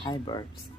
Hi birds.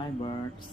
Hi birds.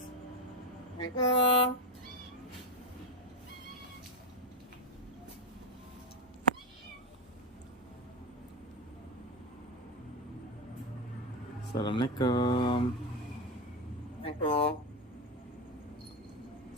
Assalamualaikum.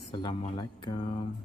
Assalamualaikum.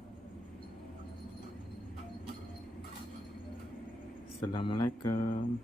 Assalamualaikum.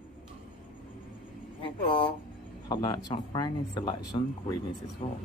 Hala trong Friday selection greetings as well.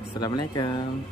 Assalamualaikum.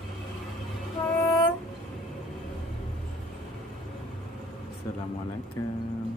Assalamualaikum.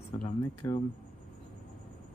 Assalamualaikum.